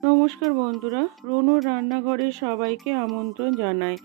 নমস্কার বন্ধুরা, রুনুর রান্নাঘরে সবাইকে আমন্ত্রণ জানাই।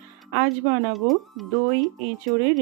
আজ বানাবো দই এঁচোড়ের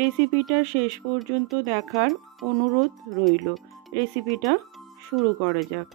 রেসিপিটা শেষ পর্যন্ত দেখার অনুরোধ রইল। রেসিপিটা শুরু করা যাক।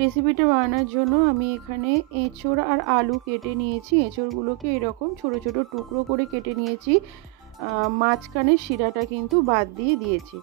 রেসিপিটা বানানোর জন্য আমি এখানে এঁচোড় আর আলু কেটে নিয়েছি। এঁচোড়গুলোকে এরকম ছোট ছোট টুকরো করে কেটে নিয়েছি। মাঝখানে শিরাটা কিন্তু বাদ দিয়েছি।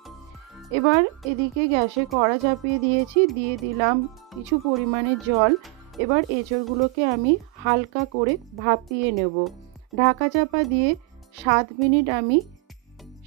এবার এদিকে গ্যাসে কড়া চাপিয়ে দিয়েছি, দিয়ে দিলাম কিছু পরিমাণে জল। এবার এঁচোড়গুলোকে আমি হালকা করে ভাপিয়ে নেব। ঢাকা চাপা দিয়ে 7 মিনিট আমি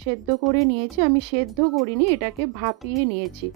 সেদ্ধ করে নিয়েছি। আমি সেদ্ধ করিনি, এটাকে ভাপিয়ে নিয়েছি।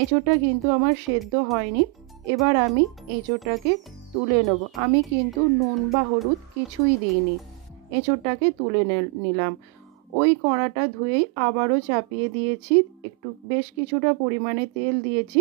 এঁচোড়টা কিন্তু আমার সেদ্ধ হয়নি। এবার আমি এঁচোড়টাকে তুলে নেব। আমি কিন্তু নুন বা হলুদ কিছুই দিইনি। এঁচোড়টাকে তুলে নিলাম। ওই কড়াটা ধুয়েই আবারও চাপিয়ে দিয়েছি, একটু বেশ কিছুটা পরিমাণে তেল দিয়েছি।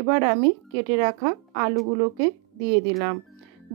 এবার আমি কেটে রাখা আলুগুলোকে দিয়ে দিলাম।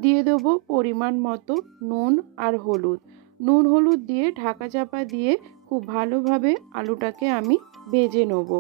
দিয়ে দেবো পরিমাণ মতো নুন আর হলুদ। নুন হলুদ দিয়ে ঢাকা চাপা দিয়ে খুব ভালোভাবে আলুটাকে আমি ভেজে নেব।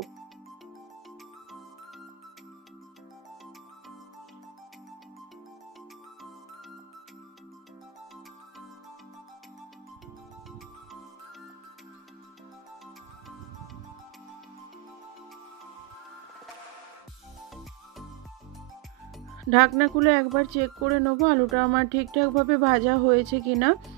ঢাকনা খুলে একবার চেক করে নেবো আলুটা আমার ঠিকঠাকভাবে ভাজা হয়েছে কিনা।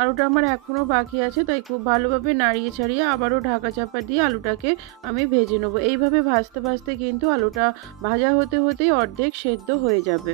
আলুটা আমার এখনও বাকি আছে, তাই খুব ভালোভাবে নাড়িয়ে ছাড়িয়ে আবারও ঢাকা চাপা দিয়ে আলুটাকে আমি ভেজে নেবো। এইভাবে ভাজতে ভাজতে কিন্তু আলুটা ভাজা হতে হতেই অর্ধেক সেদ্ধ হয়ে যাবে।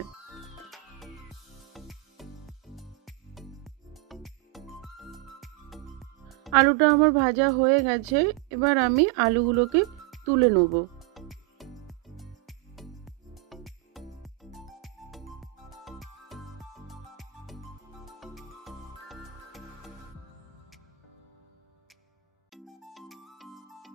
আলুটা আমার ভাজা হয়ে গেছে। এবার আমি আলুগুলোকে তুলে নেব।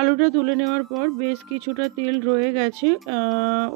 আলুটা তুলে নেওয়ার পর বেশ কিছুটা তেল রয়ে গেছে।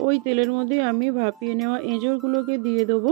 ওই তেলের মধ্যে আমি ভাপিয়ে নেওয়া এঁচোড়গুলোকে দিয়ে দেবো।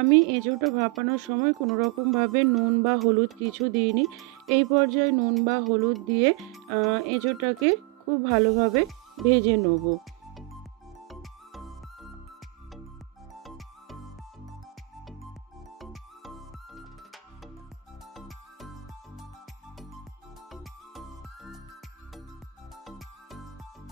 আমি এঁচোড়টা ভাপানোর সময় কোনো রকমভাবে নুন বা হলুদ কিছু দিইনি। এই পর্যায়ে নুন বা হলুদ দিয়ে এঁচোড়টাকে খুব ভালোভাবে ভেজে নেব।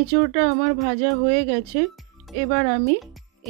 এঁচোড়টা আমার ভাজা হয়ে গেছে। এবার আমি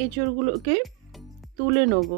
এঁচোড়গুলোকে তুলে নেব।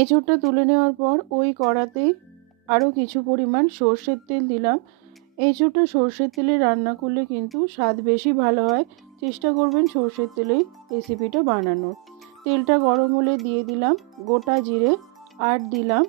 এঁচোড়টা তুলে নেওয়ার পর ওই কড়াতেই আরও কিছু পরিমাণ সর্ষের তেল দিলাম। এঁচোড়টা সর্ষের তেলে রান্না করলে কিন্তু স্বাদ বেশি ভালো হয়। চেষ্টা করবেন সর্ষের তেলেই রেসিপিটা বানানোর। তেলটা গরম হলে দিয়ে দিলাম গোটা জিরে, আর দিলাম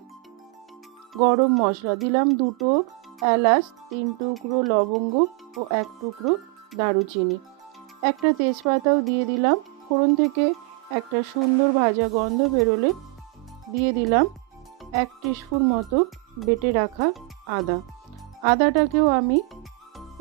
গরম মশলা, দিলাম 2টো এলাচ, 3 টুকরো লবঙ্গ ও 1 টুকরো দারুচিনি, একটা তেজপাতাও দিয়ে দিলাম। ফোড়ন থেকে একটা সুন্দর ভাজা গন্ধ বেরোলে দিয়ে দিলাম 1 টিস্পুন মতো বেটে রাখা আদা। আদাটাকেও আমি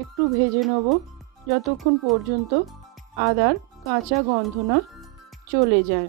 একটু ভেজে নেব যতক্ষণ পর্যন্ত আদার কাঁচা গন্ধ না চলে যায়।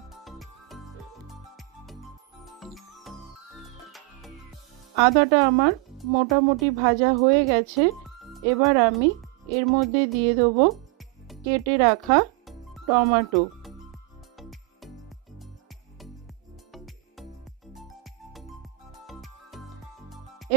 আদাটা আমার মোটামুটি ভাজা হয়ে গেছে। এবার আমি এর মধ্যে দিয়ে দেবো কেটে রাখা টমেটো।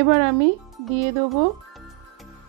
এবার আমি দিয়ে দেবো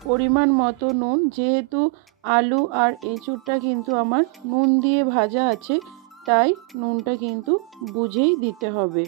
পরিমাণ মতো নুন। যেহেতু আলু আর এঁচোড়টা কিন্তু আমার নুন দিয়ে ভাজা আছে, তাই নুনটা কিন্তু বুঝেই দিতে হবে।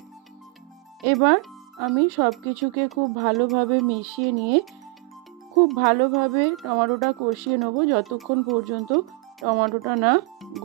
এবার আমি সব কিছুকে খুব ভালোভাবে মিশিয়ে নিয়ে খুব ভালোভাবে টমেটোটা কষিয়ে নেবো যতক্ষণ পর্যন্ত টমেটোটা না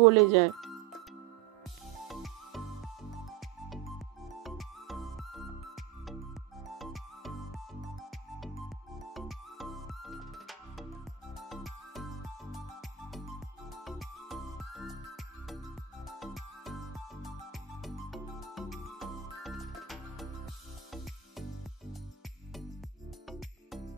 গলে যায়।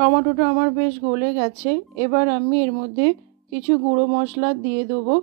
টমেটোটা আমার বেশ গলে গেছে। এবার আমি এর মধ্যে কিছু গুঁড়ো মশলা দিয়ে দেবো।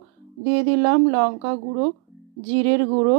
দিয়ে দিলাম লঙ্কা গুঁড়ো, জিরের গুঁড়ো,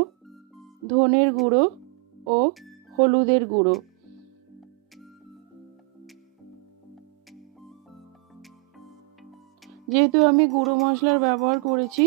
ধনের গুঁড়ো ও হলুদের গুঁড়ো। যেহেতু আমি গুঁড়ো মশলার ব্যবহার করেছি,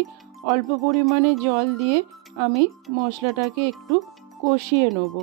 অল্প পরিমাণে জল দিয়ে আমি মশলাটাকে একটু কষিয়ে নেব।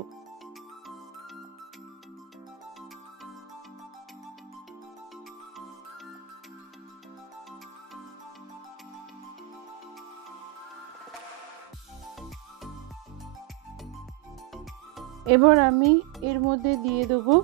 এবার আমি এর মধ্যে দিয়ে দেবো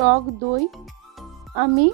টক দই। আমি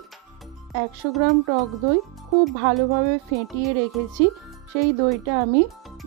100 গ্রাম টক দই খুব ভালোভাবে ফেটিয়ে রেখেছি, সেই দইটা আমি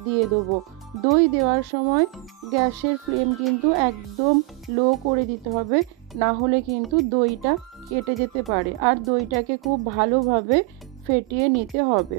দিয়ে দেবো। দই দেওয়ার সময় গ্যাসের ফ্লেম কিন্তু একদম লো করে দিতে হবে, না হলে কিন্তু দইটা কেটে যেতে পারে। আর দইটাকে খুব ভালোভাবে ফেটিয়ে নিতে হবে।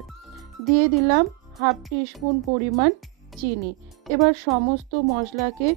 দিয়ে দিলাম হাফ টিস্পুন পরিমাণ চিনি। এবার সমস্ত মশলাকে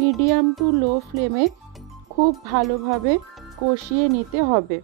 মিডিয়াম টু লো ফ্লেমে খুব ভালোভাবে কষিয়ে নিতে হবে।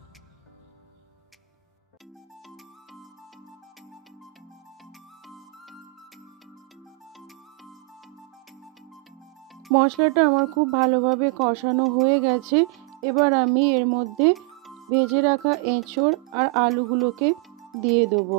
মশলাটা আমার খুব ভালোভাবে কষানো হয়ে গেছে। এবার আমি এর মধ্যে ভেজে রাখা এঁচোড় আর আলুগুলোকে দিয়ে দেবো।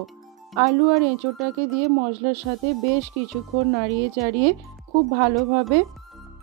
আলু আর এঁচোড়টাকে দিয়ে মশলার সাথে বেশ কিছুক্ষণ নাড়িয়ে চাড়িয়ে খুব ভালোভাবে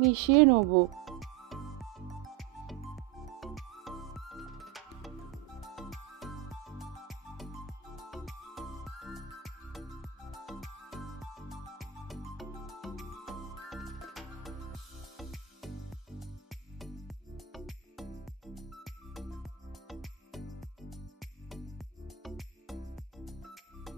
মিশিয়ে নেব।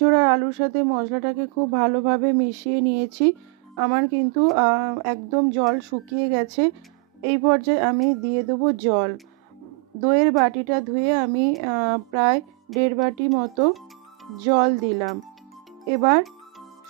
এঁচোড় আর আলুর সাথে মশলাটাকে খুব ভালোভাবে মিশিয়ে নিয়েছি। আমার কিন্তু একদম জল শুকিয়ে গেছে। এই পর্যায়ে আমি দিয়ে দেবো জল। দইয়ের বাটিটা ধুয়ে আমি প্রায় 1.5 বাটি মতো জল দিলাম। এবার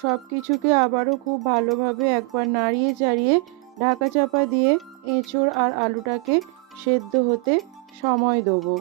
সব কিছুকে আবারও খুব ভালোভাবে একবার নাড়িয়ে চাড়িয়ে ঢাকা চাপা দিয়ে এঁচোড় আর আলুটাকে সেদ্ধ হতে সময় দেবো।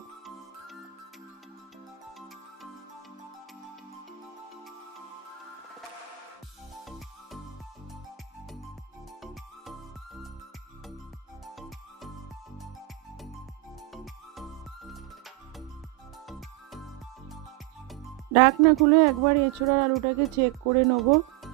ঢাকনা খুলে একবার এঁচোড় আর আলুটাকে চেক করে নেব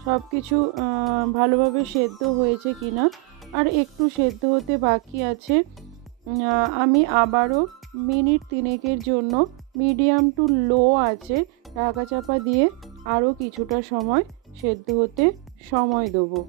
সব কিছু ভালোভাবে সেদ্ধ হয়েছে কিনা। আর একটু সেদ্ধ হতে বাকি আছে। আমি আবারও মিনিট 3 জন্য মিডিয়াম টু লো আছে ঢাকা চাপা দিয়ে আরও কিছুটা সময় সেদ্ধ হতে সময় দেবো।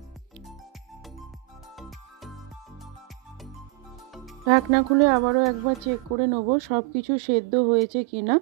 ঢাকনা খুলে আবারও একবার চেক করে নেব সব কিছু সেদ্ধ হয়েছে কিনা।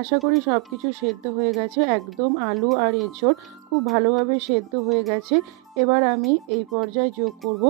আশা করি সব কিছু সেদ্ধ হয়ে গেছে। একদম আলু আর এঁচোড় খুব ভালোভাবে সেদ্ধ হয়ে গেছে। এবার আমি এই পর্যায়ে যোগ করব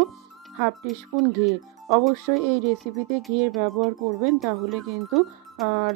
হাফ টিস্পুন ঘি। অবশ্যই এই রেসিপিতে ঘিয়ের ব্যবহার করবেন, তাহলে কিন্তু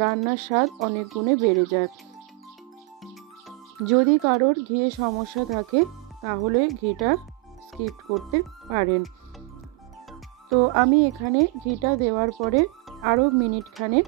রান্নার স্বাদ অনেক গুণে বেড়ে যায়। যদি কারোর ঘিয়ে সমস্যা থাকে তাহলে ঘিটা স্কিপ করতে পারেন। তো আমি এখানে ঘিটা দেওয়ার পরে আরও মিনিট খানেক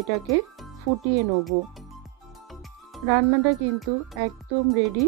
এটাকে ফুটিয়ে নেব। রান্নাটা কিন্তু একদম রেডি।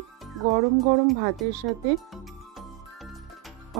গরম গরম ভাতের সাথে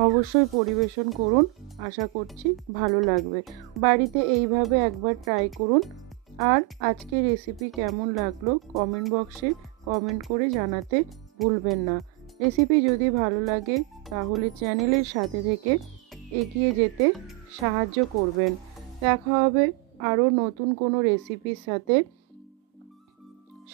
অবশ্যই পরিবেশন করুন। আশা করছি ভালো লাগবে। বাড়িতে এইভাবে একবার ট্রাই করুন। আর আজকের রেসিপি কেমন লাগলো কমেন্ট বক্সে কমেন্ট করে জানাতে ভুলবেন না। রেসিপি যদি ভালো লাগে তাহলে চ্যানেলের সাথে থেকে এগিয়ে যেতে সাহায্য করবেন। দেখা হবে আরও নতুন কোনো রেসিপির সাথে।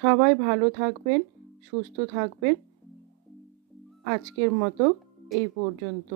সবাই ভালো থাকবেন, সুস্থ থাকবেন। আজকের মতো এই পর্যন্ত।